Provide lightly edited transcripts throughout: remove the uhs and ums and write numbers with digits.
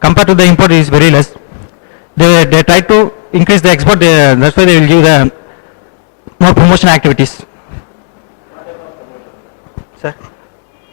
compared to the import is very less. They try to increase the export. That's why they will give the more promotion activities. Sir,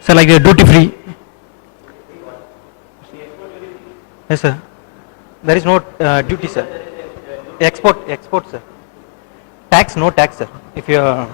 sir, like duty free. Yes, sir. There is no duty, sir. Export, sir. Tax, no tax, sir. If you are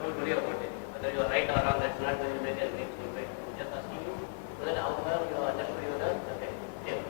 Don't worry about it. Whether you are right or wrong, that's not going to make a big impact. I'm just asking you so that how well you understood your okay. Yeah.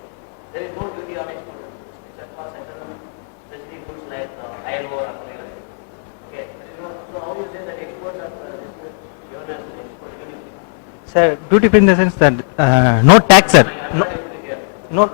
There is no duty on export except for certain specific goods like iron ore or something like that. Okay. So how you say that exports are your export duty? sir, duty free in the sense that no tax, sir. No, no.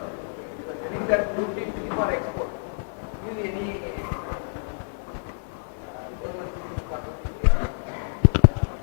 That duty free for export. Will any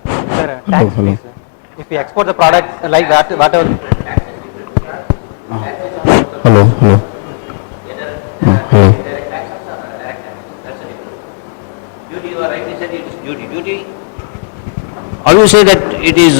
Sir, tax free, sir. If we export the product like that, whatever. Hello, hello. Hello. Direct taxes or direct taxes. That's the difference. Duty, you are right, you said it is duty. Duty, how you say that it is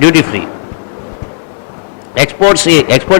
duty free? Export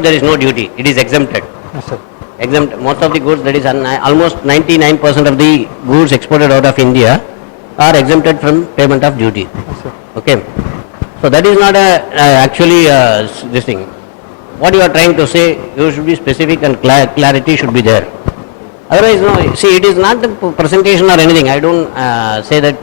there is no duty, it is exempted. Yes, sir. Exempt, most of the goods, that is almost 99% of the goods exported out of India are exempted from payment of duty. Yes, sir. Okay. So that is not actually this thing. What you are trying to say, you should be specific and clarity should be there. Otherwise, no, see, it is not the presentation or anything. I don't say that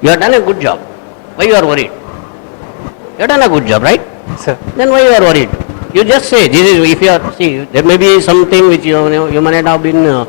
you have done a good job. Why you are worried? You have done a good job, right? Sir. Then why you are worried? You just say, this is, if you are, see, there may be something which you might not have been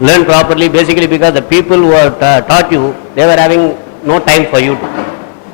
learned properly, basically because the people who have taught you, they were having no time for you.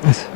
Yes.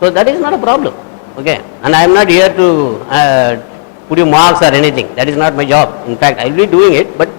So that is not a problem, okay? And I am not here to put you marks or anything. That is not my job. In fact, I will be doing it, but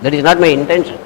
that is not my intention.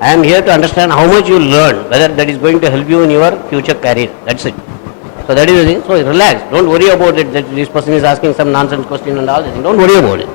I am here to understand how much you learn, whether that is going to help you in your future career. That's it. So that is the thing. So relax. Don't worry about it that this person is asking some nonsense question and all this thing. Don't worry about it.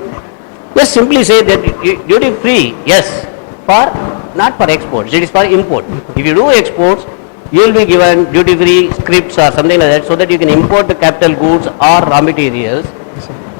Just simply say that duty free, yes, for not for exports. It is for import. If you do exports, you will be given duty free scripts or something like that, so that you can import the capital goods or raw materials,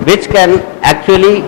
which can actually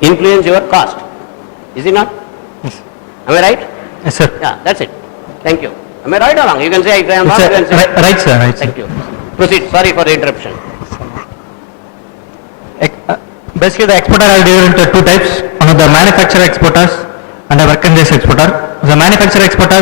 influence your cost. Is it not? Yes. Am I right? Yes, sir. Yeah, that's it. Thank you. Am I right or wrong? You can say if I am Yes, wrong, sir. you can say. Right, sir. Right, sir. Thank you. Proceed. Sorry for the interruption. Basically, the exporter are divided into two types. One of the manufacturer exporters and a merchandise exporter. The manufacturer exporter,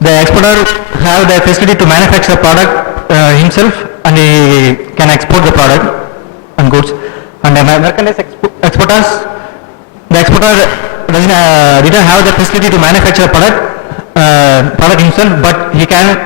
the exporter have the facility to manufacture product himself, and he can export the product and goods. And the merchandise exporters, the exporter didn't have the facility to manufacture product himself, but he can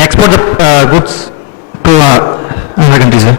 export the goods to another country, sir.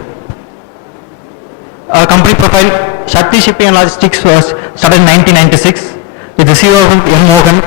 Our company profile, Shakti Shipping and Logistics was started in 1996 with the CEO of M. Mohan.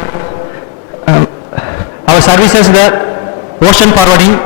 Our services, the ocean forwarding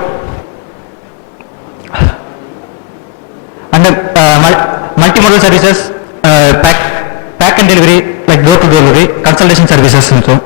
and the multimodal services, pack and delivery, like door to delivery, consultation services and so.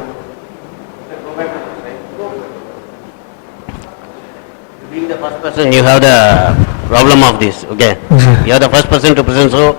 Being the first person, you have the problem of this, okay? You are the first person to present, so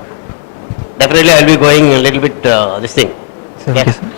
definitely I will be going a little bit this thing. Sir, Okay? okay, sir.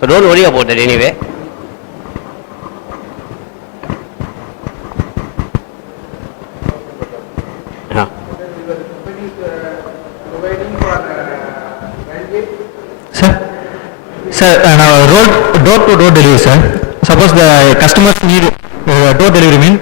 So don't worry about that anyway. Yeah. your company is providing for bandwidth? Sir, now door to door delivery, sir. Suppose the customers need door delivery, mean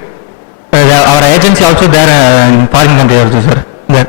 our agency also there in foreign country also, sir. There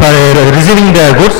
for receiving the goods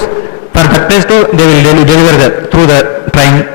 for that place too, they will deliver through the train.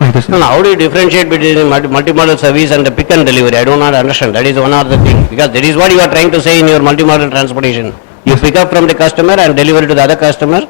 Like this. No, how do you differentiate between multimodal service and the pick and delivery? I do not understand. That is one of the thing, because that is what you are trying to say in your multimodal transportation. You pick up from the customer and deliver to the other customer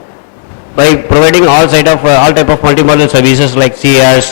by providing all type of multimodal services like sea, air,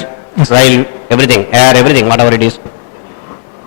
rail, everything, air, everything, whatever it is.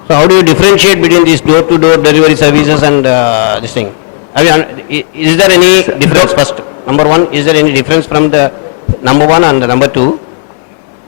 So how do you differentiate between these door-to-door delivery services and this thing? I mean, is there any difference first? Number one, is there any difference from the number one and the number two?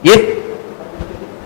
If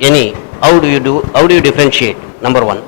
any, how do you differentiate? Number one.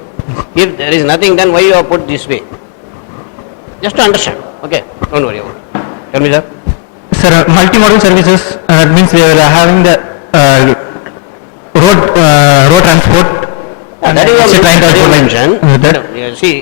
If there is nothing, then why you are put this way? Just to understand. Okay, don't worry about it. Tell me, sir. Sir, multimodal services, that means we are having the road transport. and That is it's a what train you transport like- mentioned. that- See,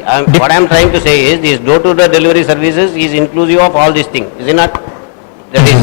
what I am trying to say is these door-to-door delivery services is inclusive of all these things, is it not? That is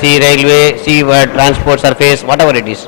sea, railway, sea, transport, surface, whatever it is.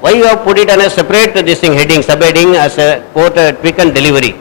Why you have put it on a separate this thing heading, subheading as a quote pick and delivery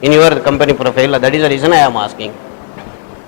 in your company profile? That is the reason I am asking.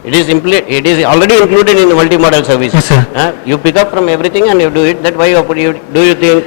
It is already included in the multimodal services. Yes, sir. You pick up from everything and you do it. That why you have put it. Do you think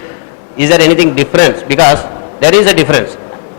is there anything difference? Because there is a difference.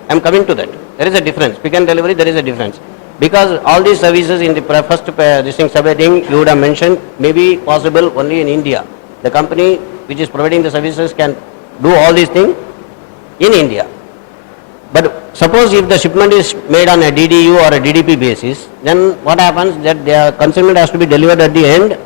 I am coming to that. There is a difference. Pick and delivery, there is a difference. Because all these services in the first this thing subheading you would have mentioned may be possible only in India. The company which is providing the services can do all these things in India. But suppose if the shipment is made on a DDU or a DDP basis, then what happens that the consignment has to be delivered at the end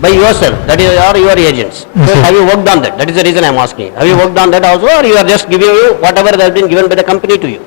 by yourself, that is, or your agents. So have you worked on that? That is the reason I am asking. Have you worked on that also, or you are just giving you whatever has been given by the company to you?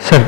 Sir,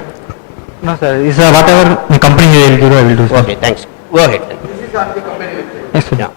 no sir, is whatever the company will give, I will do, sir. Okay, thanks. Go ahead then. This is on the company website. Yes, sir. Yeah.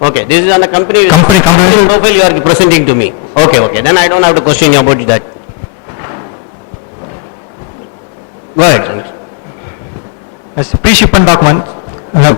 Okay, this is on the company Company profile you are presenting to me. Okay, then I don't have to question you about that. Go ahead, sir. As pre-shipment document,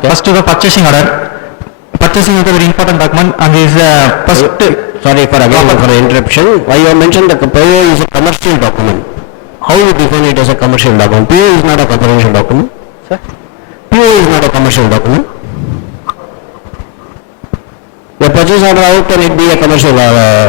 first to the purchasing order. Purchasing is a very important document and is first. Sorry for the interruption. Why you have mentioned the PO is a commercial document. How you define it as a commercial document? PO is not a commercial document. Sir? PO is not a commercial document. Your purchase order, how can it be a commercial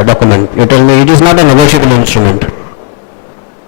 document? You tell me it is not a negotiable instrument.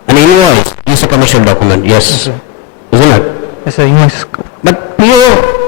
An invoice is a commercial document, yes. Isn't it? Yes, sir, invoice. But PO,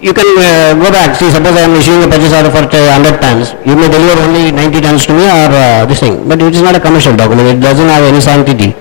you can go back. See, suppose I am issuing a purchase order for 100 tons. You may deliver only 90 tons to me or this thing. But it is not a commercial document. It doesn't have any sanctity.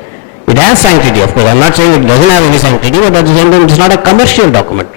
It has sanctity, of course. I am not saying it doesn't have any sanctity, but at the same time, it is not a commercial document.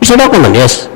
It's a document, yes.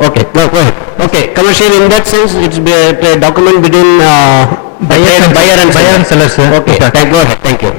Okay, go ahead. Okay, commercial in that sense, it's a document between buyer and seller, sir. Okay, go ahead. Thank you.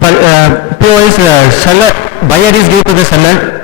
PO is seller, buyer is due to the seller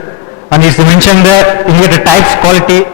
and it's mentioned the you get the types, quality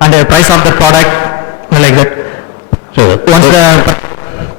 and the price of the product like that. So, Once the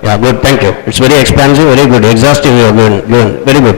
yeah, good, thank you. It's very expansive, very good, exhaustive you have given, very good.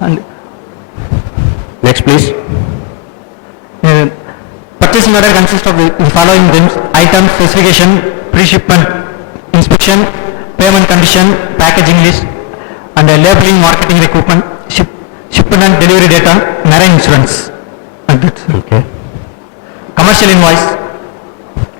and, Next, please. purchasing order consists of the following things: item specification, pre-shipment inspection, payment condition, packaging list, and labeling, marketing equipment, shipment and delivery data, marine insurance. And that's it. Okay. Commercial invoice.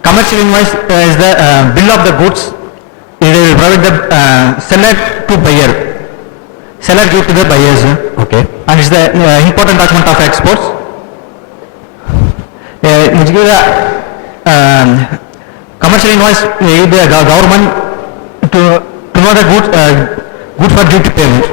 Commercial invoice is the bill of the goods. It will provide the seller to buyer. Seller give to the buyers. Okay. And it's the important document of exports. Which give the commercial invoice give the government to know the good for duty payment,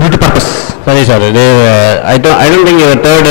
duty purpose. Sorry, sir. I don't think your third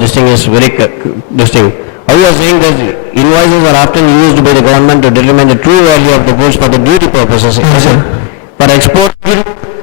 this thing is very this thing. How you are saying that invoices are often used by the government to determine the true value of the goods for the duty purposes. Yes, sir. For export,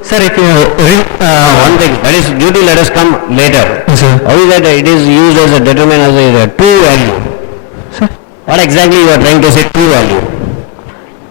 Sir, if you one thing, that is duty, let us come later. Yes, sir. How is that it is used as a determine as a true value? Sir? What exactly you are trying to say true value?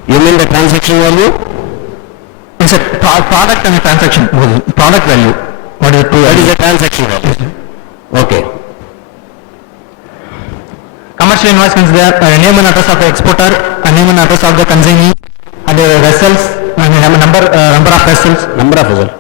You mean the transaction value? It's a product and a transaction, both. Product value. What is the true That value? is the transaction value. Okay. Commercial invoice means the name and address of the exporter, a name and address of the consignee, and the vessels, and number of vessels. Number of vessels.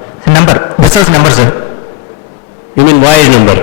Vessels number, sir. You mean voyage number?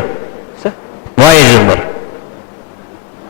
Sir? Voyage number.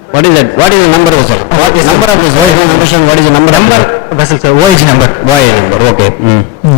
What is that? What is the number vessel? What is number of vessels? I don't understand what is the number of vessel? Vessels, sir. Voyage number. Voyage number, okay.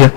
Yeah.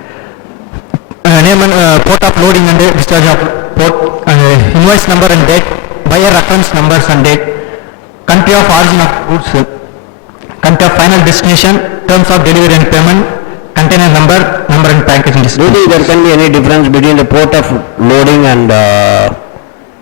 Name and port of loading and discharge of port, invoice number and date, buyer reference numbers and date, country of origin of goods, country of final destination, terms of delivery and payment, container number and packaging Do you distance. think there can be any difference between the port of loading and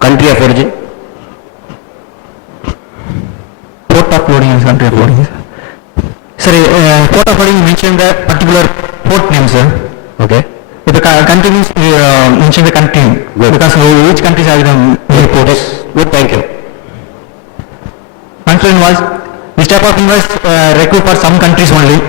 country of origin? Port of loading and country of loading. Sir, port of loading mentioned the particular port name, sir. Okay. If the country means, mention the country. Good. Because each country has their reports. Good, thank you. Control invoice. This type of invoice required for some countries only.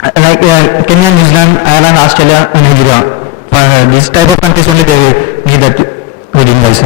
Like Kenya, New Zealand, Ireland, Australia, and Nigeria. For this type of countries only they need that good invoice.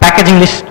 Packaging list.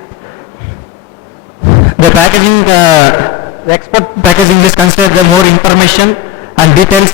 The packaging, the export packaging list considers the more information and details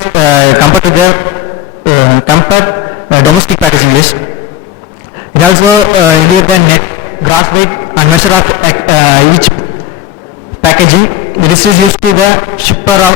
compared to the domestic packaging list. It also indicates the net, gross weight and measure of each packaging. The list is used to the shipper or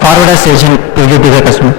forwarder's agent to give to the customer.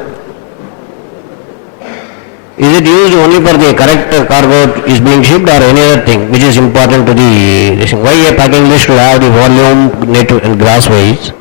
Is it used only for the correct cargo is being shipped or any other thing which is important to the this thing? Why a packing list should have the volume, net and gross weights?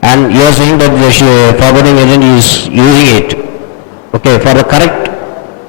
And you are saying that the forwarding agent is using it, okay, for the correct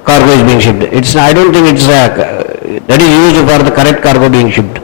cargo is being shipped. It's, I don't think it's that is used for the correct cargo being shipped.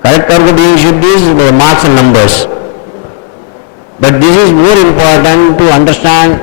Correct cargo being shipped is the marks and numbers. But this is more important to understand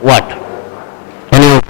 what? Can you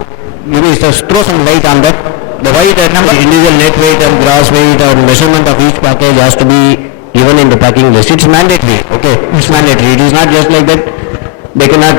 just throw some light on that? The weight and individual net weight and gross weight or measurement of each package has to be given in the packing list. It's mandatory, okay? It's mandatory. It is not just like that. They cannot,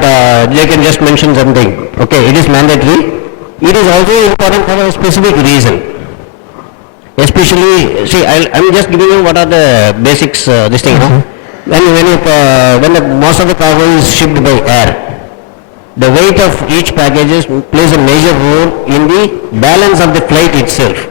they can just mention something. Okay, it is mandatory. It is also important for a specific reason. Especially, see, I'm just giving you what are the basics, this thing, when most of the cargo is shipped by air, the weight of each package plays a major role in the balance of the flight itself.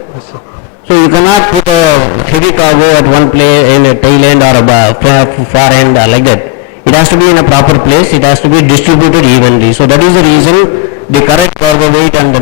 So you cannot put a heavy cargo at one place in a tail end or a far end like that. It has to be in a proper place. It has to be distributed evenly. So that is the reason the correct cargo weight and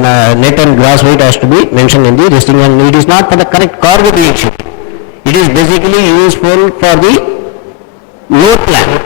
net and gross weight has to be mentioned in the listing, and it is not for the correct cargo being shipped. It is basically useful for the load plan.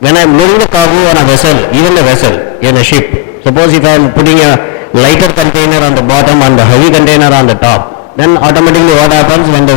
When I am loading the cargo on a vessel, even a vessel in a ship, suppose if I am putting a lighter container on the bottom and a heavy container on the top, then automatically what happens when the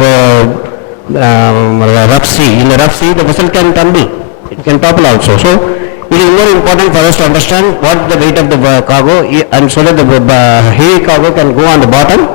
rough sea, in the rough sea the vessel can tumble, it can topple also. So it is more important for us to understand what the weight of the cargo and so that the heavy cargo can go on the bottom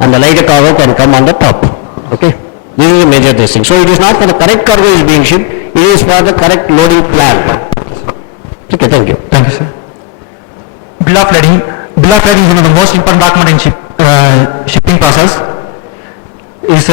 and the lighter cargo can come on the top. Okay, this is a major thing. So it is not for the correct cargo is being shipped, it is for the correct loading plan. Okay, thank you. Thank you, sir. Bill of lading. Bill of lading is one of the most important document in shipping process. Is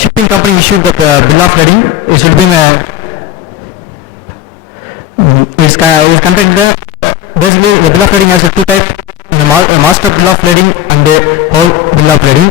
shipping company issued the bill of lading. It should be is contained the basically the bill of lading has two types: the master bill of lading and the whole bill of lading.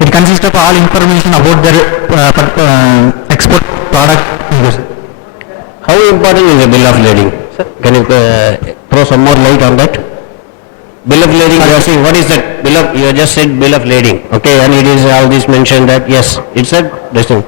It consists of all information about their export product. How important is the bill of lading? Sir, can you throw some more light on that? Bill of lading, you are saying, what is that? Bill of, you just said bill of lading, okay, and it is all this mentioned that, yes, it said this thing.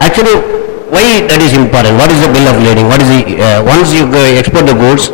Actually, why that is important? What is the bill of lading? What is the, once you export the goods,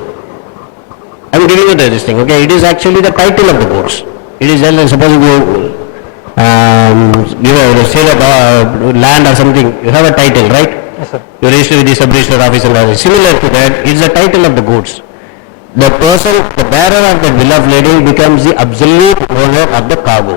I am giving you this thing, okay, it is actually the title of the goods. It is just like suppose you give a sale of land or something, you have a title, right? Yes, sir. You register with the sub-register office and all. Similar to that, it's the title of the goods. The person, the bearer of the bill of lading becomes the absolute owner of the cargo.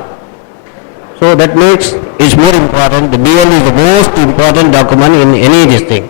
So that makes it's more important. The BL is the most important document in any this thing.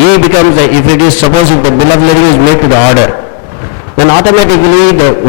He becomes the, if it is suppose if the bill of lading is made to the order, then automatically the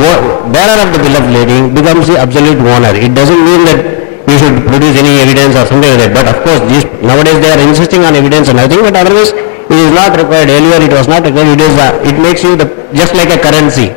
bearer of the bill of lading becomes the absolute owner. It doesn't mean that you should produce any evidence or something like that. But of course, nowadays they are insisting on evidence and everything, but otherwise it is not required. Earlier it was not required. It makes you just like a currency.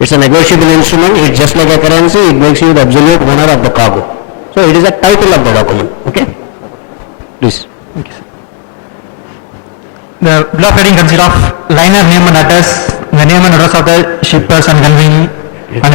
It's a negotiable instrument. It's just like a currency. It makes you the absolute owner of the cargo. So it is a title of the document. Okay? Please. Okay, sir. The bill of lading consists of liner name and address, the name and address of the shippers and conveying, and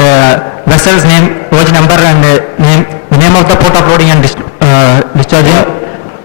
vessel's name, voyage number and name, the name of the port of loading and discharging,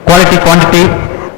quality, quantity,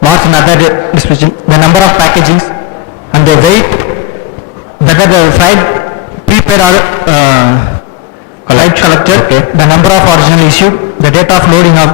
marks and other description, the number of packagings and the weight, whether the freight prepaid or Flight collector, Okay. the number of original issued, the date of loading of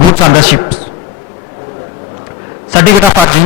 goods on the ships. Certificate of origin.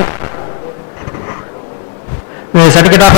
The certificate of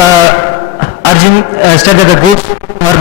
origin state that the goods were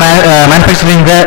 manufactured in the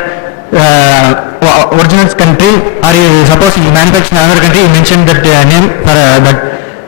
original country, or you suppose you manufacture in another country, you mention that name for that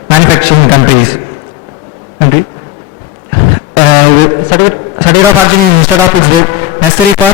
manufacturing countries. Country. Certificate of origin instead of is necessary for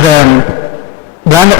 the brand,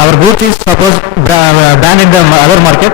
our goods is suppose brand in the other market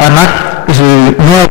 or not, is know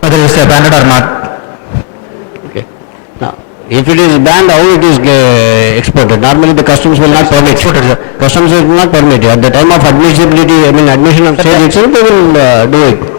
whether it is branded or not. Okay. Now, if it is banned, how it is exported? Normally the customs will not permit. Exported, sir. Customs will not permit. At the time of admissibility, admission of sale itself, they will do it.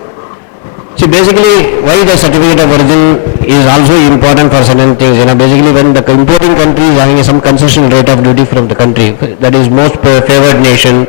See, basically, why the certificate of origin is also important for certain things. Basically, when the importing country is having some concession rate of duty from the country, that is most favored nation,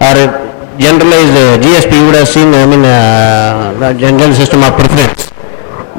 or generalized GSP, you would have seen, the general system of preference.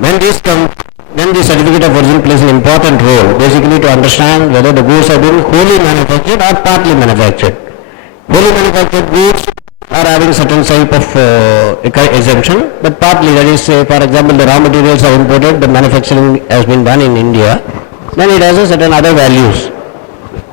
When this comes, then the certificate of origin plays an important role, basically to understand whether the goods have been wholly manufactured or partly manufactured. Wholly manufactured goods are having certain type of exemption, but partly, that is, for example, the raw materials are imported, the manufacturing has been done in India, then it has a certain other values,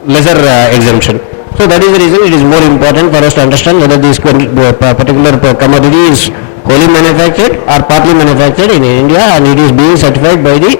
lesser exemption. So that is the reason it is more important for us to understand whether this particular commodity is wholly manufactured or partly manufactured in India, and it is being certified by the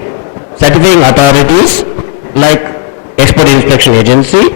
certifying authorities like Export Inspection Agency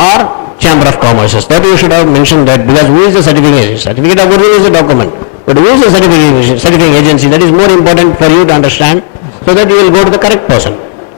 or Chamber of Commerce. That you should have mentioned that, because who is the certifying agency? Certificate of origin is a document, but who is the certifying agency? That is more important for you to understand, so that you will go to the correct person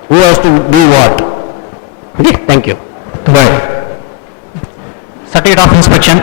who has to do what. Okay, thank you. Right. Certificate of inspection.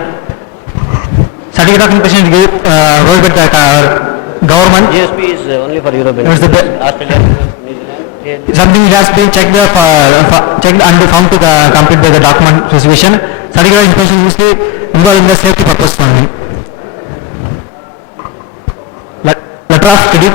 Certificate of inspection is given by the government. GSP is only for Europe. It was the Australia, New Zealand. Something has been checked and found to complete by the document specification. Certificate of inspection is usually involved in the safety purpose only. Letter of credit.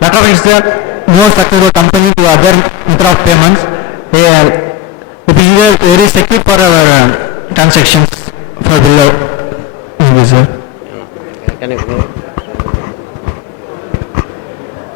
Letter of credit is the more successful company to other method of payments. It is very secure for our transactions for below. Yes, sir. Can you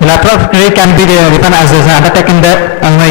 Letter of credit can be written as an undertaken the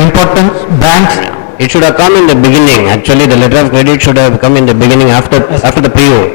important banks. It should have come in the beginning. Actually, the letter of credit should have come in the beginning after the PO.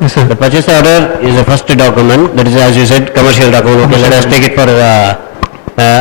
Yes, sir. The purchase order is the first document. That is, as you said, commercial document. Okay, let us take it for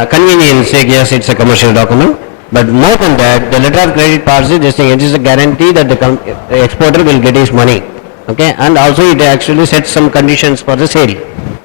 convenience sake. Yes, it's a commercial document. But more than that, the letter of credit part is just it is a guarantee that the exporter will get his money. Okay, and also it actually sets some conditions for the sale.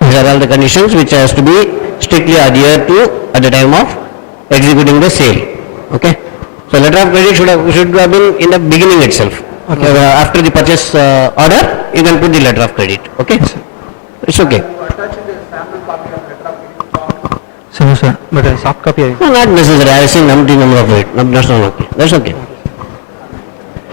These are all the conditions which has to be strictly adhered to at the time of executing the sale. Okay, so letter of credit should have been in the beginning itself. Okay. After the purchase order, you can put the letter of credit. Okay, it's okay. So, sir, but a soft copy. No, not necessary. I have seen empty number of it. No, that's not okay. That's okay.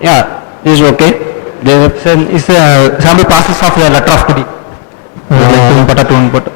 Yeah, this is okay. Sir, it's a sample process of the letter of credit. To input.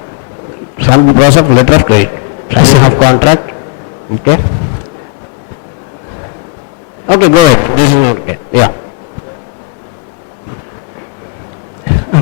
Sample process of letter of credit. Signing of contract. Okay. Okay, go ahead. This is not okay. Yeah.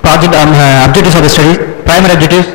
Project objectives of the study. Primary objectives: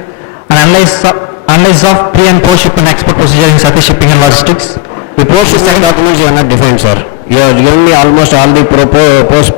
an analysis of pre and post shipment export procedure in surface shipping and logistics. The post-shipment documents you are not defined, sir. You have given me almost all the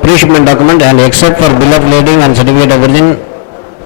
pre-shipment document, and except for bill of lading and certificate of origin,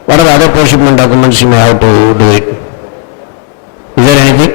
what are the other post-shipment documents you may have to do it? Is there anything?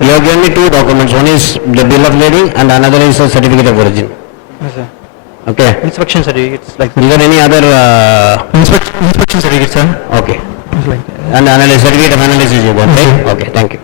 You have given me two documents. One is the bill of lading and another is the certificate of origin. Yes, sir. Okay. Inspection certificates like Is there any other? inspection certificates, sir. Okay. It's like And certificate of analysis you got, right? Okay, thank you.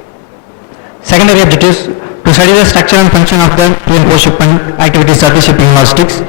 secondary objectives: to study the structure and function of the pre and post shipment activities, surface shipping and logistics,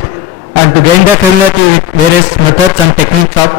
and to gain the familiarity with various methods and techniques of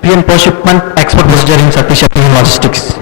pre and post shipment export procedure in surface shipping and logistics.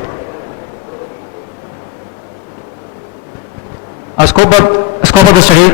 Scope of the study.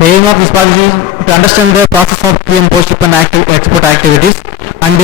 The aim of this project is to understand the process of pre and post shipment export activities and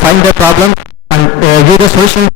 find the problem and give the solution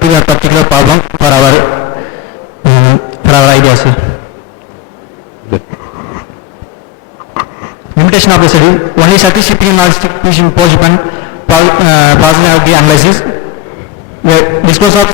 to that particular problem for our implementation of the study, only Sati shipping and logistics division Pojipan processing of the analysis, the disclose of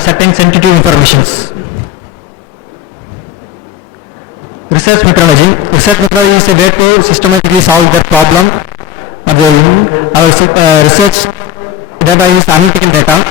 certain sensitive informations. Research methodology. Research methodology is a way to systematically solve the problem. Our research data is analytical data.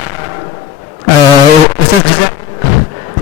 Research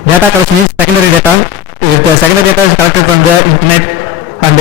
data collection is secondary data. If the secondary data is collected from the internet and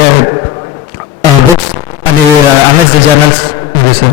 books and analyze the journals. Yes, sir.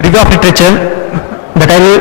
Review of literature. The title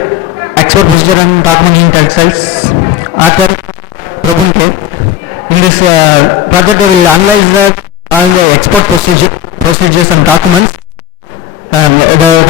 Export Procedure and Documenting Textiles. Author Prabhunke. In this project, they will analyze all the export procedures and documents. The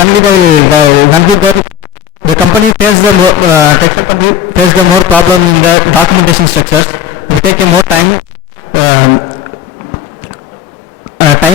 company faces the textile company faces the more problem in the documentation structures. We take a more time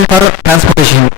for transportation.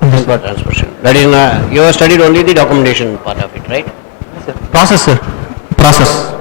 For transportation. That is not, you have studied only the documentation part of it, right? Process, sir. Process.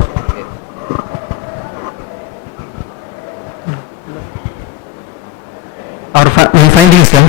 Our findings, sir.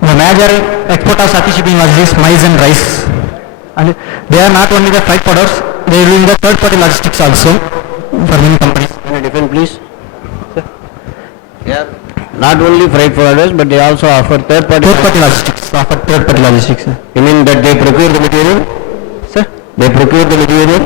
The major export of Sati shipping was this maize and rice. And they are not only the freight forwarders, they are doing the third party logistics also for many companies. Can you define, please? Yeah. Not only freight forwarders, but they also offer third party logistics. Offer third party logistics, sir. You mean that they procure the material? Sir? They procure the material?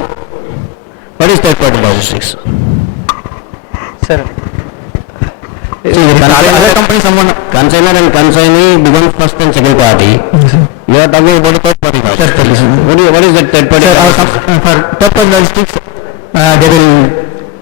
What is third party logistics? Sir. Other company, consignor and consignee become first and second party. Yes, sir. You are talking about the third party logistics. What is that third party? Sir, for third party logistics, they will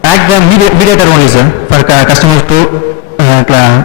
act the mediator only, sir, for customers to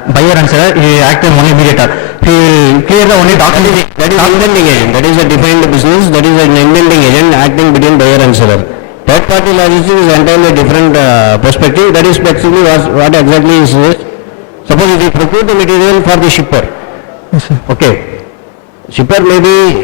buyer and seller. He act the only mediator. He will clear the only document. That is intending agent. That is a defined business. That is an intending agent acting between buyer and seller. Third party logistics is entirely different perspective. That is basically what exactly is it. Suppose if you procure the material for the shipper. Yes, sir. Okay. Shipper may be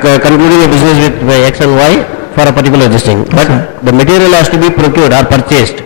concluding a business with X and Y for a particular thing, but the material has to be procured or purchased.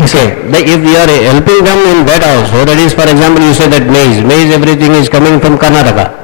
Yes, sir. If we are helping them in that also, that is, for example, you say that maize everything is coming from Karnataka.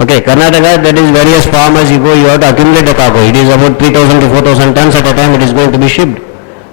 Okay, Karnataka, that is various farmers, you have to accumulate the cargo. It is about 3,000 to 4,000 tons at a time it is going to be shipped.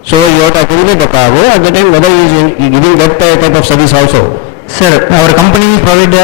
So you have to accumulate the cargo at the time whether he is giving that type of service also. Sir, our company provide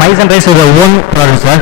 maize and rice as our own product, sir.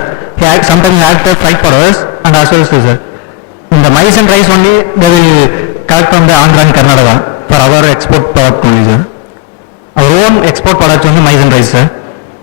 Sometimes act the freight forwarders and as well as sir. In the maize and rice only, they will collect from the Andhra and Karnataka for our export product only, sir. Our own export product only maize and rice, sir.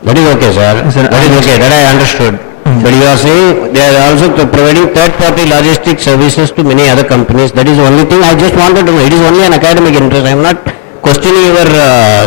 That is okay, sir. Sir, that is okay. That I understood. But you are saying they are also providing third-party logistics services to many other companies. That is the only thing I just wanted to know. It is only an academic interest. I am not questioning your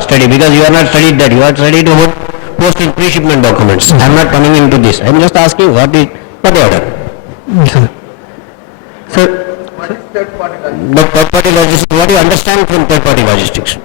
study because you are not studied that. You are studied about post and pre-shipment documents. I am not coming into this. I am just asking what they are done. Sir. Sir. What is third party logistics? The third-party logistics, what do you understand from third-party logistics?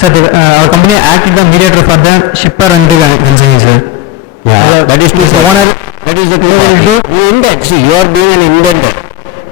Sir, our company acted the mediator for the shipper and the consignee, sir. Yeah, that is the owner. That is the you indent. See, you are being an indenter.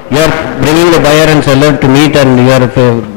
You are bringing the buyer and seller to meet and you are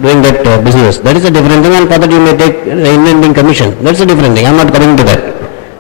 doing that business. That is a different thing, and for that you may take indenting commission. That's a different thing. I am not coming to that.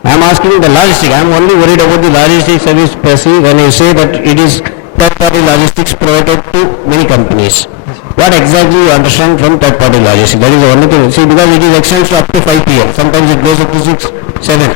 I am asking the logistics. I am only worried about the logistics service per se when you say that it is third-party logistics provided to many companies. What exactly you understand from third-party logistics? That is the only thing. See, because it is extends to up to 5 p.m. Sometimes it goes up to 6, 7.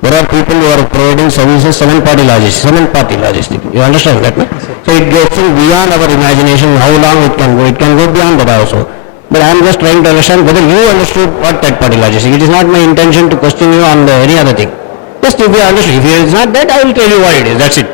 There are people who are providing services, seven-party logistics. You understand that, no? So it gets beyond our imagination how long it can go. It can go beyond that also. But I am just trying to understand whether you understood what third-party logistics. It is not my intention to question you on any other thing. Just if you understood. If it is not that, I will tell you what it is. That's it.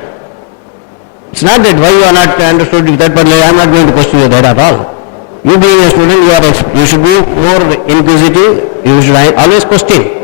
It's not that why you are not understood third-party. I am not going to question you that at all. You being a student, you should be more inquisitive. You should always question.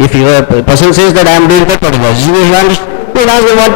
If a person says that I am doing third-party logistics, you should ask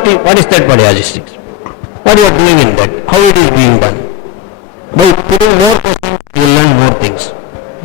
him what is third-party logistics? What you are doing in that? How it is being done? By putting more questions, you will learn more things.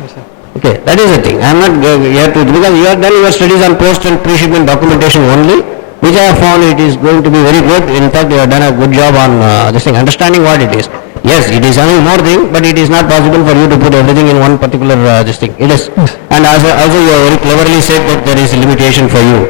Yes, sir. Okay, that is the thing. I am not here to, because you have done your studies on post and pre-shipment documentation only, which I have found it is going to be very good. In fact, you have done a good job on this thing, understanding what it is. Yes, it is having more thing, but it is not possible for you to put everything in one particular this thing. It is. And also you have very cleverly said that there is a limitation for you.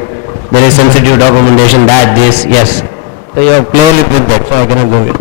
There is sensitive documentation, that, this, yes. So you have clearly put that, so I cannot go with.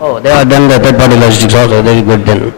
Oh, they have done the third party logistics also, very good then.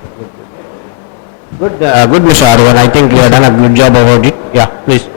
Good Mr. Arwan, I think you have done a good job about it. Yeah, please.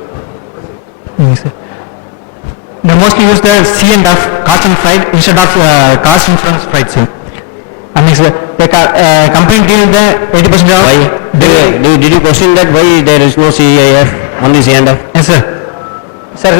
Yes, sir. They mostly use the C and F, cost and freight, instead of cost insurance freight, sir. And next, the company deal the 80% of... Why? Did you question that why there is no CEIF, only C and F? Yes, sir. Sir,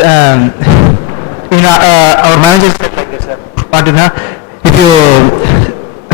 our manager said like this, sir. But if you...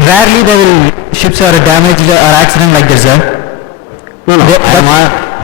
Rarely they will ships are damaged or accident like this, sir. No,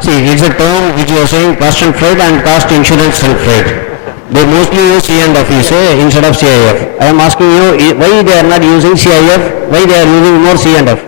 see, it's a term which you are saying cost and freight and cost insurance and freight. They mostly use C and F, you say, instead of CIF. I am asking you, why they are not using CIF, why they are using more C and F?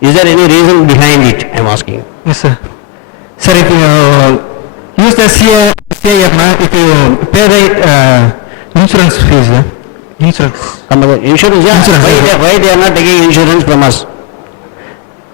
Is there any reason behind it, I am asking. Yes, sir. Sir, if you use the CIF, if you pay the insurance fees, insurance. Insurance, yeah. Insurance, Why they are not taking insurance from us?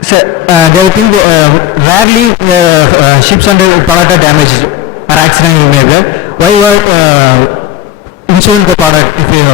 Sir, they think rarely ships under product are damaged or accident may be. Why you are insuring the product if you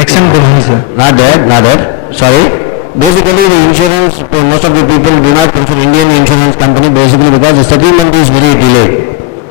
extend the money, sir? Not that. Sorry. Basically, the insurance, most of the people do not prefer Indian insurance company basically because the settlement is very delayed.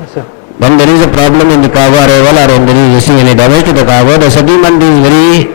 Yes, sir. When there is a problem in the cargo arrival or when there is any damage to the cargo, the settlement is very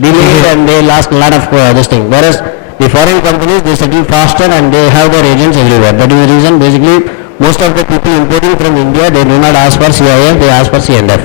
delayed and they last a lot of this thing. Whereas the foreign companies, they settle faster and they have their agents everywhere. That is the reason basically most of the people importing from India, they do not ask for CIF, they ask for C&F.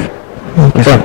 Okay.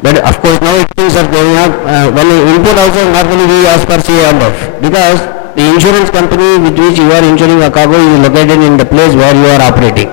But of course now things are going up. When you import also normally we ask for C&F because the insurance company with which you are insuring a cargo is located in the place where you are operating.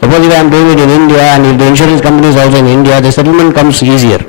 Suppose if I am doing it in India and if the insurance company is also in India, the settlement comes easier.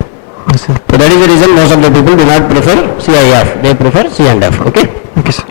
Yes, sir. So that is the reason most of the people do not prefer CIF, they prefer C&F. Okay? Okay, sir.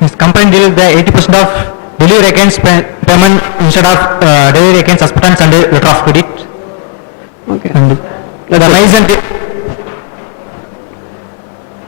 This company deals the 80% of delivery against payment instead of delivery against acceptance and letter of credit. Okay. And the maize and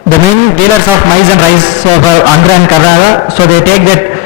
the main dealers of maize and rice for Andhra and Karnataka, so they take that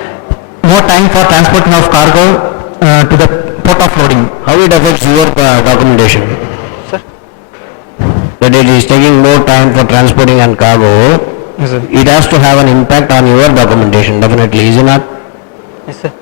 more time for transporting of cargo to the port of loading. How it affects your documentation? Sir? That it is taking more time for transporting and cargo, Yes, sir. it has to have an impact on your documentation, definitely, is it not? Yes, sir.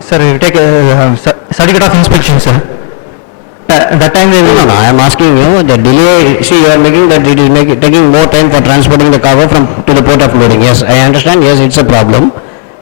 Sir, you take a certificate of inspection, sir. That time they will... No, I am asking you, the delay, see you are making that it is taking more time for transporting the cargo to the port of loading. Yes, I understand, yes, it's a problem.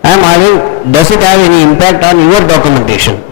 I am asking, does it have any impact on your documentation?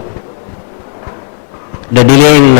The delay in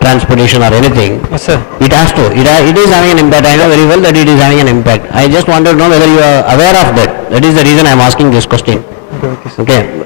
transportation or anything? Yes, sir. It has to. It is having an impact. I know very well that it is having an impact. I just wanted to know whether you are aware of that. That is the reason I am asking this question. Okay, sir. Okay.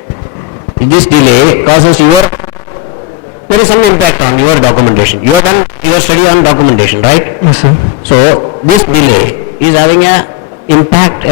This delay causes there is some impact on your documentation. You have done your study on documentation, right? Yes, sir. So this delay is having an impact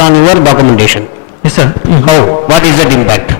on your documentation. Yes, sir. How? What is that impact?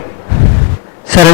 Sir,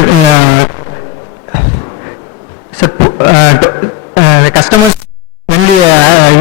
the customers, when we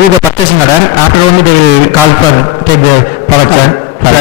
do the purchasing order, after only they will call for take the product, sir, for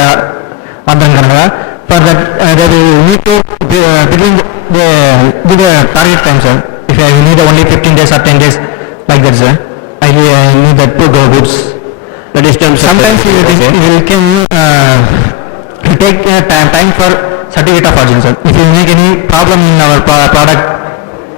Andhra and Karnataka. For that, they will need to give the target time, sir. If I need only 15 days or 10 days, like that, sir, I need that to go goods. That is terms. Sometimes we can take time for certificate of origin, sir. If you make any problem in our product,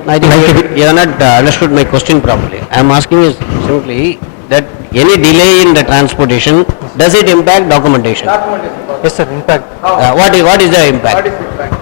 I think you have not understood my question properly. I am asking you simply that any delay in the transportation, does it impact documentation? yes, sir, impact. What is the impact? What is impact?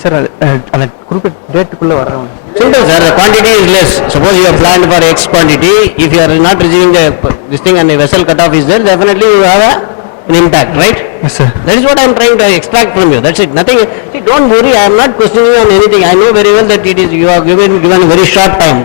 Sir, அந்த குறிப்பிட்ட டேட்டுக்குள்ள வரணும். Simple, sir. The quantity is less. Suppose you have planned for X quantity. If you are not receiving this thing and the vessel cutoff is there, definitely you have an impact, right? Yes, sir. That is what I am trying to extract from you. That's it. Nothing. See, don't worry. I am not questioning on anything. I know very well that you are given a very short time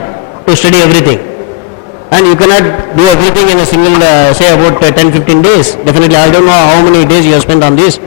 to study everything, and you cannot do everything in a single say about 10-15 days. Definitely, I don't know how many days you have spent on this.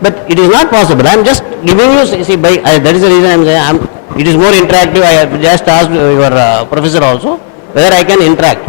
But it is not possible. I am just giving you, see, that is the reason I am saying, it is more interactive. I have just asked your professor also whether I can interact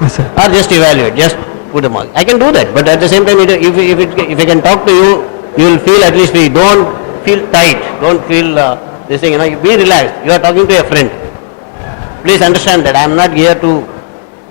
Yes, sir. or just evaluate, just put a mark. I can do that, but at the same time, if I can talk to you, you will feel at least free. Don't feel tight. Don't feel this thing. You be relaxed. You are talking to a friend. Please understand that I am not here to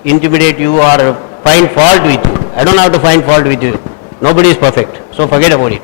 intimidate you or find fault with you. I don't have to find fault with you. Nobody is perfect, so forget about it.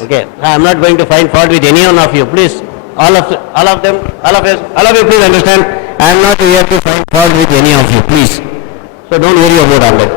Okay, I am not going to find fault with any one of you. Please, all of you, please understand. I am not here to find fault with any of you. Please, so don't worry about all that.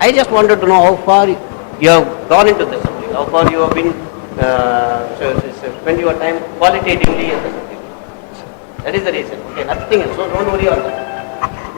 I just wanted to know how far you have gone into the subject. How far you have been spend your time qualitatively in the subject. That is the reason. Okay, nothing else. So don't worry on that.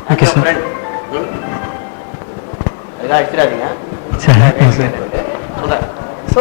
I'm Okay, your sir. friend. Sir, yes, sir. So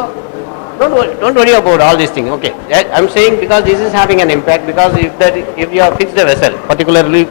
don't worry about all these things. Okay, I'm saying because this is having an impact, because if you have fixed a vessel, particularly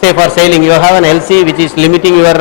say for sailing, you have an LC which is limiting your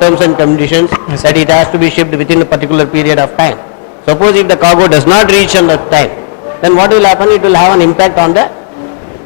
terms and conditions, Yes, that it has to be shipped within a particular period of time. Suppose if the cargo does not reach on that time, then what will happen? It will have an impact on the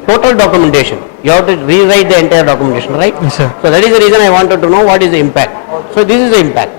total documentation. You have to rewrite the entire documentation, right? Yes, sir. So that is the reason I wanted to know what is the impact. So this is the impact.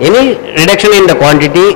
Any reduction in the quantity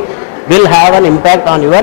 will have an impact on your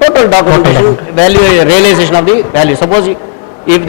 total documentation value, realization of the value. Suppose if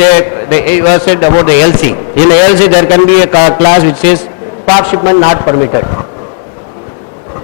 you have said about the LC, in the LC there can be a clause which says part shipment not permitted.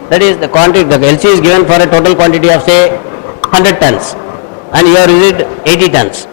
That is the quantity, the LC is given for a total quantity of say 100 tons and you have received 80 tons.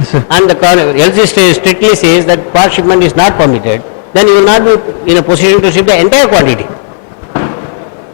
Yes, sir. And the LC strictly says that part shipment is not permitted, then you will not be in a position to ship the entire quantity.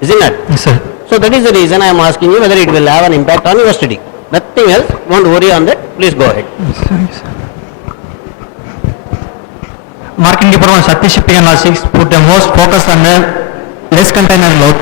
Isn't it? Yes, sir. So that is the reason I am asking you whether it will have an impact on your study. Nothing else, don't worry on that, please go ahead. Yes, sir. Yes, sir. Marketing department, Sati Shipping and Logistics put the most focus on the less container load.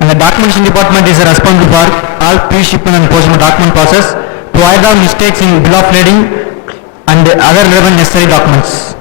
And the documentation department is responsible for all pre-shipment and post-shipment document process to avoid all mistakes in bill of lading and other relevant necessary documents.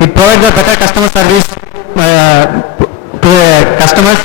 It provides a better customer service to the customers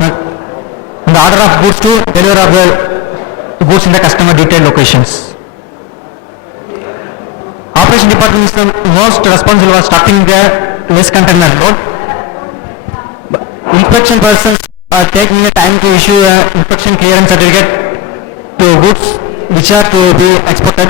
and the order of goods to deliver of the goods in the customer detailed locations. Operation department is the most responsible for stopping the less container load. Inspection persons are taking the time to issue an inspection clearance certificate to goods which are to be exported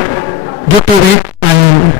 due to weak and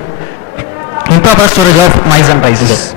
improper storage of maize and rices.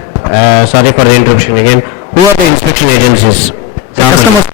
Sorry for the interruption again. Who are the inspection agencies? Customers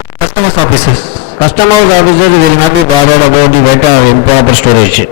officers. Customers officers will not be bothered about the wet or improper storage.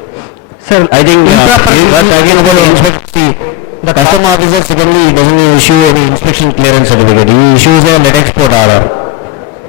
Sir, I think you are talking about the inspection. The Customer officer secondly doesn't issue any inspection clearance certificate. He issues a net export order.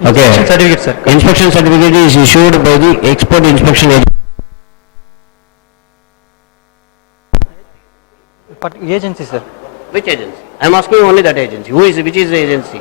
Okay. inspection certificate, sir. Inspection certificate is issued by the export inspection agency. But agency, sir. Which agency? I am asking only that agency. Which is the agency?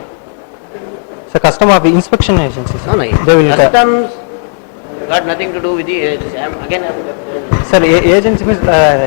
Sir, customer inspection agency, sir. No, no. They will Customs got nothing to do with the agency. Sir, agency means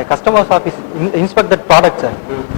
customer's office inspect that product, sir.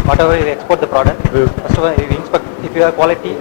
Whatever you export the product, customer you inspect if you have quality.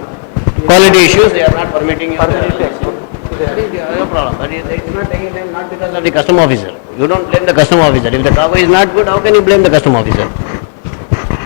Quality issues, they are not permitting you. Permitted to export. That is your problem. But it's not taking time not because of the custom officer. You don't blame the custom officer. If the cargo is not good, how can you blame the custom officer?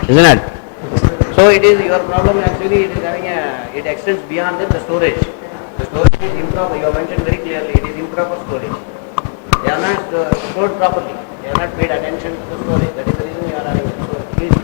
Isn't it? So it is your problem actually, it is having it extends beyond the storage. The storage is improper. You have mentioned very clearly, it is improper storage. They are not stored properly. They are not paid attention to the storage. That is the reason you are having it. So please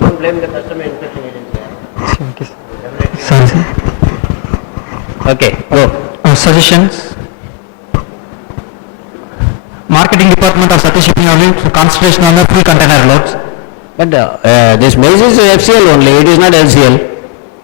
don't blame the customer inspection agency. Okay, sir. Sorry, sir. Okay, go. Suggestions. Marketing department of Sati Shipping only concentration on the full container loads. But this maize is FCL only, it is not LCL.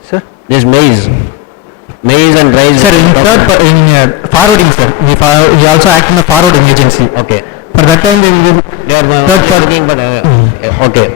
Sir? This maize and rice. Sir, in forwarding, sir. We also act in the forwarding agency. Okay. For that time, They are working, but okay.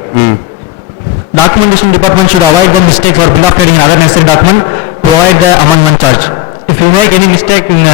Documentation department should avoid the mistakes or bill of lading and other necessary document to avoid the amendment charge. If you make any mistake in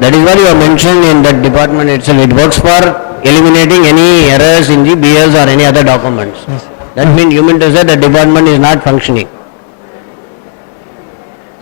That is what you have mentioned in that department itself. It works for eliminating any errors in the BLs or any other documents. Yes. That means you mean to say the department is not functioning.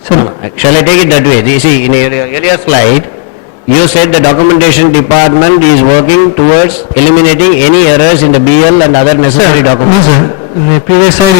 Shall I take it that way? You see, in your earlier slide, you said the documentation department is working towards eliminating any errors in the BL and other necessary No, documents. sir. In the previous slide,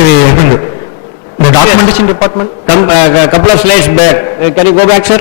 the documentation department. A couple of slides back, can you go back, sir?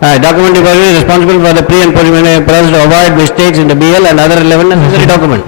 Document department is responsible for the pre and post process to avoid mistakes in the BL and other relevant necessary document.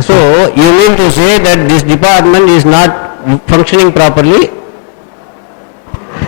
So, you mean to say that this department is not functioning properly?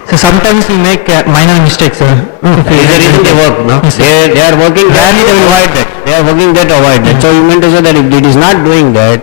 So sometimes we make minor mistakes, sir. Is the reason they work, no? Yes, sir. They are working there Rarely to they will avoid that. They are working there to avoid that. So you mean to say that if it is not doing that,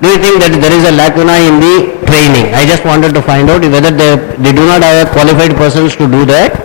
do you think that there is a lacuna in the training? I just wanted to find out whether they do not have qualified persons to do that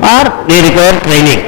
or they require training.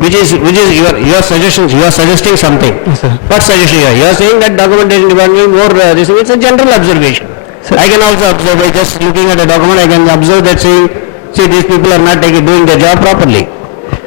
Which is your suggestions, you are suggesting something. Yes, sir. What suggestion you are saying that documentation department more, it's a general observation. Sir. I can also observe by just looking at a document, I can observe that saying, see these people are not doing their job properly.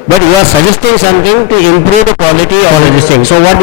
But you are suggesting something to improve the quality of this thing. So what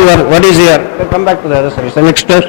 is your, come back to the other side, the next step.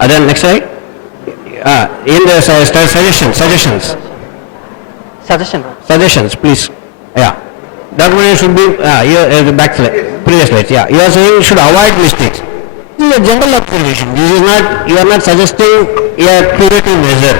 Next slide. In the suggestions, please. Yeah. Document should be, back slide, previous slides, yeah. You are saying you should avoid mistakes. This is a general observation. This is not, you are not suggesting a curative measure.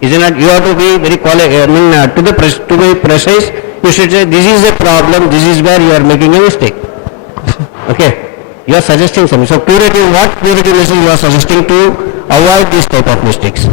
Is it not, you have to be very to be precise, you should say this is a problem, this is where you are making a mistake. Okay. You are suggesting something. So curative, what curative measure you are suggesting to avoid this type of mistakes?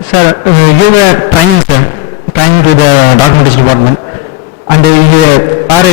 Sir, you were trying, sir, trying to the documentation department, and you are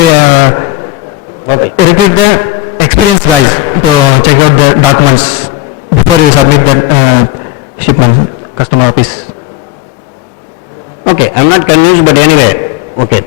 recruit the experienced guys to check out the documents before you submit the shipment, customer office. Okay, I am not convinced, but anyway, okay.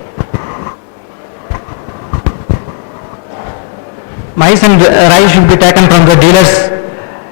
Mice and rice should be taken from the dealers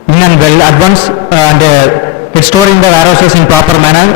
in and well advance and it's stored in the warehouses in proper manner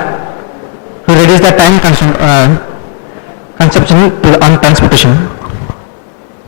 to reduce the time consumption on transportation.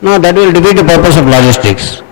No, that will defeat the purpose of logistics.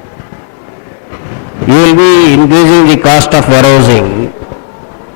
You will be increasing the cost of warehousing.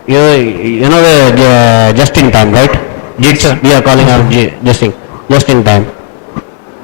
You know the just in time, right? JIT, we are calling out just in time.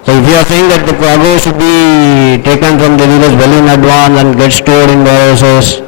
So if you are saying that the cargo should be taken from the dealers well in advance and get stored in warehouses,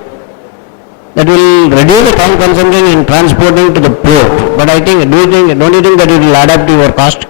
that will reduce the time consumption in transporting to the port. But I think, don't you think that it will add up to your cost?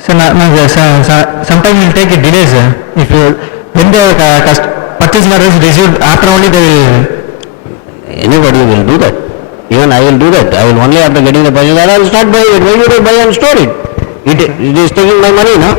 So, sometimes it will take a delay, sir. If you, when the purchase order is received, after only they will. Anybody will do that. Even I will do that. I will only after getting the purchase order, I will start buying it. Why should I buy and store it? It is taking my money, no?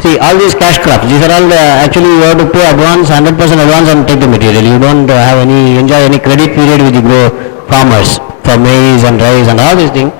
See, all these cash crops, these are all actually you have to pay advance, 100% advance and take the material. You don't enjoy any credit period with the farmers for maize and rice and all these things.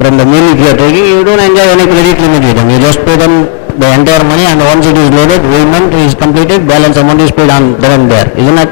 From the mill if you are taking, you don't enjoy any credit limit with them. You just pay them the entire money and once it is loaded, payment is completed, balance amount is paid on then and there. Isn't it?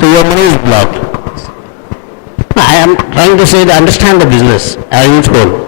So your money is blocked. I am trying to say that understand the business as its whole.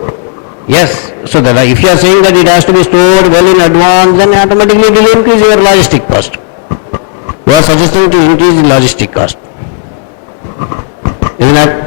Yes, so that if you are saying that it has to be stored well in advance, then automatically it will increase your logistic cost. You are suggesting to increase the logistic cost. Isn't that?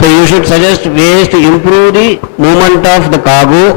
So you should suggest ways to improve the movement of the cargo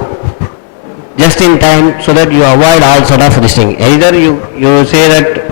just in time so that you avoid all sort of this thing. Either you say that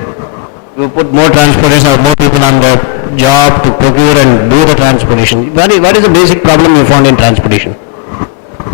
you put more transportation or more people on the job to procure and do the transportation. What is the basic problem you found in transportation?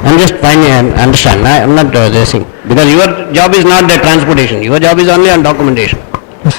I'm just finding and understand. I'm not saying because your job is not the transportation. Your job is only on documentation.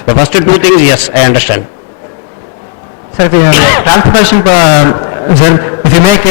The first two things, yes, I understand. Sir, transportation, sir, if you make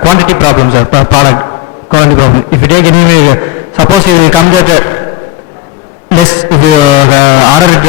quantity problems, sir, product quantity problem, if you take any, suppose you will come that less, if you order it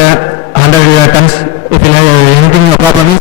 100 tons, if you have anything problem is,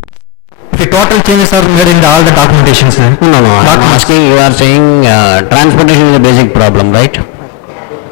if the total changes are made in all the documentations, sir. No, I'm asking, you are saying transportation is a basic problem, right?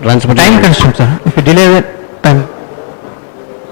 Transportation. Time consumption, sir. If you delay the time.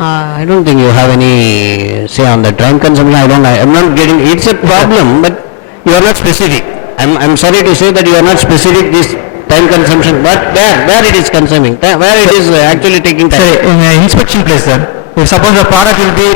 I don't think you have any say on the time consumption. I'm not getting, it's a problem, but you are not specific. I'm sorry to say that you are not specific this time consumption, but where it is consuming, where it is actually taking time. Sir, in an inspection place, sir, if suppose the product will be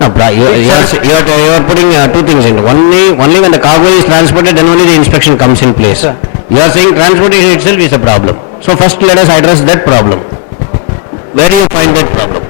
No, you are putting two things in. Only when the cargo is transported, then only the inspection comes in place. Sir. You are saying transportation itself is a problem. So first let us address that problem. Where do you find that problem?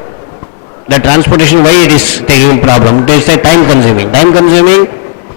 The transportation, why it is taking problem? They say time consuming. Time consuming,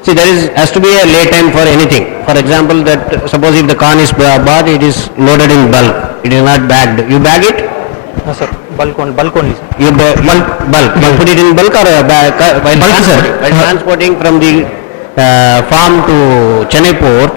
see has to be a lay time for anything. For example, that suppose if the corn is bought, it is loaded in bulk. It is not bagged. You bag it? No, sir. Bulk only, sir. You bulk. You put it in bulk or while Bulk, sir. transporting from the farm to Chennai port,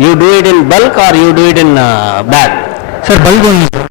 you do it in bulk or you do it in bag? Sir, bulk only, sir.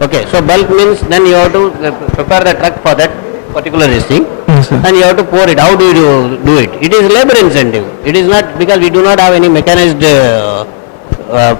Okay, so bulk means then you have to prepare the truck for that particular thing, Yes, sir. and you have to pour it. How do you do it? It is labor incentive. It is not, because we do not have any mechanized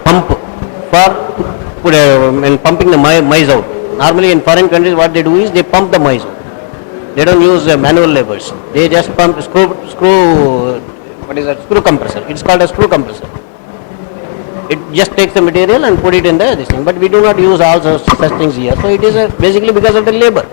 pump for pumping the maize out. Normally in foreign countries what they do is they pump the maize out. They don't use manual labors. They just pump what is that? Screw compressor. It's called a screw compressor. It just takes the material and put it in this thing. But we do not use all such things here. So it is basically because of the labor.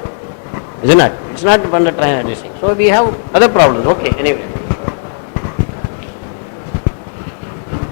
Isn't it? It's not on the this thing. So we have other problems. Okay, anyway.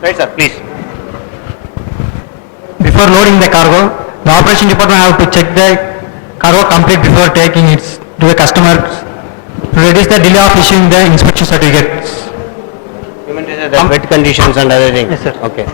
Right, sir, please. Before loading the cargo, the operation department have to check the cargo complete before taking it to the customer to reduce the delay of issuing the inspection certificates. You meant the wet conditions and other things? Yes, sir. Okay.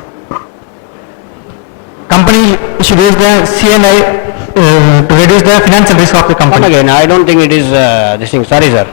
Company should use the CNI to reduce the financial risk of the Come company. again, I don't think it is this thing. Sorry, sir.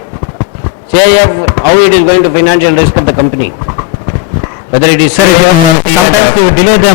CIF, how it is going to financial risk of the company? Whether it is Sir, sometimes you delay the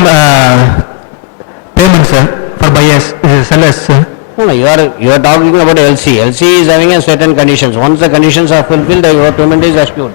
payment, sir, for buyers, sellers, sir. No, you are talking about LC. LC is having a certain conditions. Once the conditions are fulfilled, your payment is assured.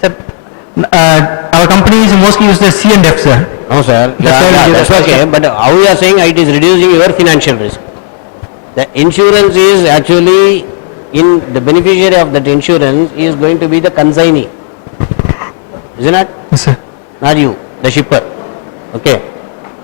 Sir, our company is mostly use the C and F, sir. No, sir. That's That's okay. But how you are saying it is reducing your financial risk? The insurance is actually in the beneficiary of that insurance is going to be the consignee. Isn't it? Yes, sir. Not you, the shipper. Okay.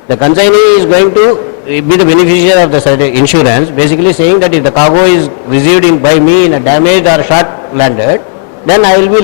The consignee is going to be the beneficiary of the insurance, basically saying that if the cargo is received by me in a damaged or short landed, then I will be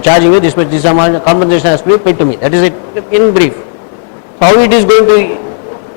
charging you this amount, compensation has to be paid to me. That is it in brief. So how it is going to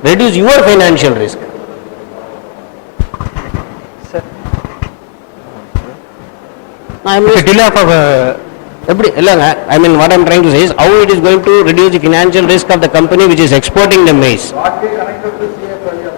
reduce your financial risk? Sir. I am The delay of I mean, what I am trying to say is how it is going to reduce the financial risk of the company which is exporting the maize.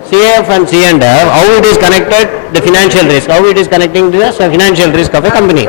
CF and C&F, how it is connected the financial risk, how it is connecting to the financial risk of a company.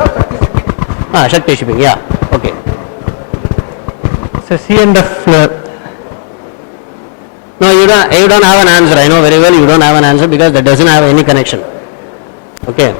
Shakti shipping, yeah, okay. sir, C and F. No, you don't have an answer. I know very well you don't have an answer because that doesn't have any connection. Okay.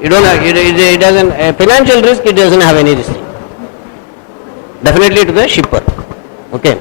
You don't have, it doesn't, financial risk, it doesn't have any risk. Definitely to the shipper. Okay.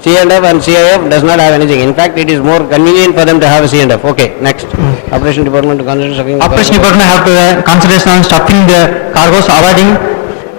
C&F and CIF does not have anything. In fact, it is more convenient for them to have a C&F. Okay, next. Operation department to consider stuffing. Operation department have to consideration on stuffing the cargoes, avoiding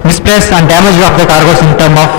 misplace and damage of the cargoes in terms of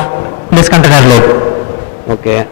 less container load. Okay.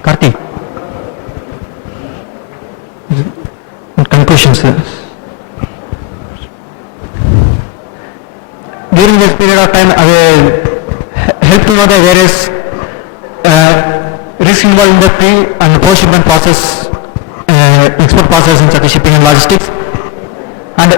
Karthi. Conclusion, sir. During this period of time, I will help to know the various risks involved in the pre and post shipment process, export process in such shipping and logistics, and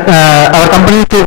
our company to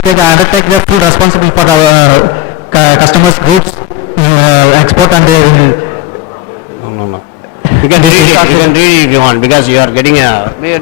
take undertake the full responsibility for our customers' goods export, and they will. No. You can read it if you want, because you are getting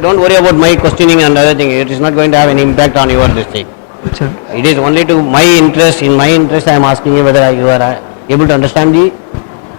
don't worry about my questioning and other thing. It is not going to have any impact on your this thing. Sure. It is only to my interest. In my interest, I am asking you whether you are able to understand the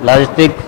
logistics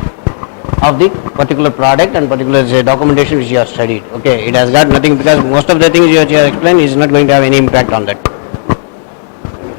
of the particular product and particular documentation which you have studied. Okay, it has got nothing, because most of the things you have explained is not going to have any impact on that.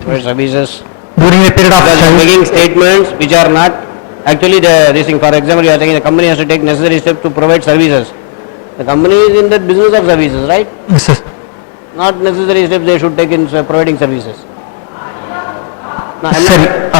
For services, During a period of because you are making statements which are not actually this thing. For example, you are saying the company has to take necessary steps to provide services. The company is in the business of services, right? Yes, sir. Not necessary steps they should take in providing services. No, I'm Sir,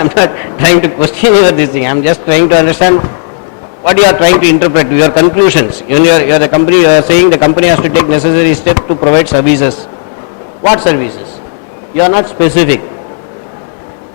I'm not trying to question your this thing. I'm just trying to understand what you are trying to interpret, your conclusions. You are the company, you are saying the company has to take necessary steps to provide services. What services? You are not specific.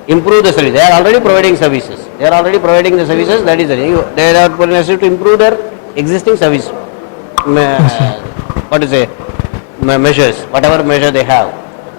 Improve the service. They are already providing services. They are already providing the services, that is the thing. They are necessary to improve their existing service. What to say? Measures, whatever measure they have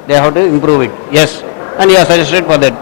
to improve it. Yes, and you are suggested for that.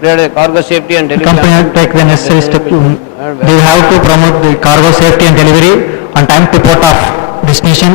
There are cargo safety and delivery. Company have to take the necessary step. They have to promote the cargo safety and delivery on time to port of destination,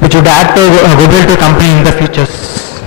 which would add to goodwill to company in the futures.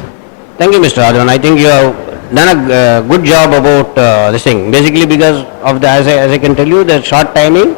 Thank you, Mr. Advan. I think you have done a good job about this thing. Basically, because of the, as I can tell you, the short timing,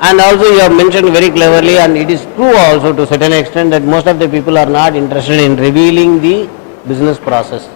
and also you have mentioned very cleverly, and it is true also to a certain extent that most of the people are not interested in revealing the business process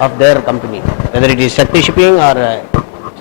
of their company, whether it is Shakti Shipping or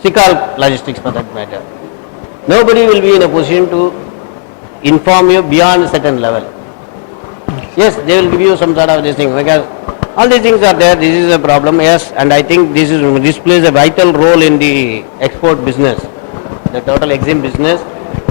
Sikal Logistics for that matter. Nobody will be in a position to inform you beyond a certain level. Yes, they will give you some sort of this thing because all these things are there. This is a problem. Yes, and I think this plays a vital role in the export business, the total exim business.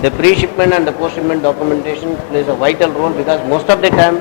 The pre-shipment and the post-shipment documentation plays a vital role because most of the time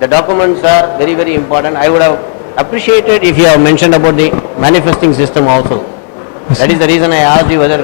the documents are very, very important. I would have appreciated if you have mentioned about the manifesting system also. That is the reason I asked you whether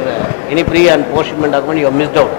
any pre and post-shipment document you have missed out.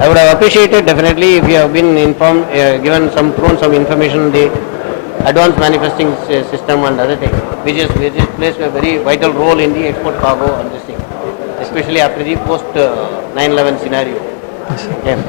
I would have appreciated definitely if you have been informed, given thrown some information on the advanced manifesting system and other things, which plays a very vital role in the export cargo and this thing, especially after the post 9/11 scenario. Okay.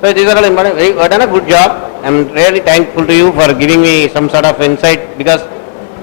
So these are all important. You have done a good job. I am really thankful to you for giving me some sort of insight because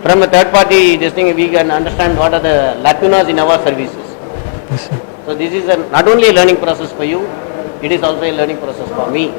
from a third party this thing we can understand what are the lacunas in our services. So this is not only a learning process for you, it is also a learning process for me.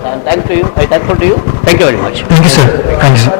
So I am thankful to you. Thank you very much. Thank you, sir. Thank you, sir.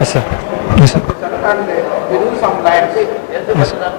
Yes, sir. Yes, sir. And we do some lines. Yes, sir.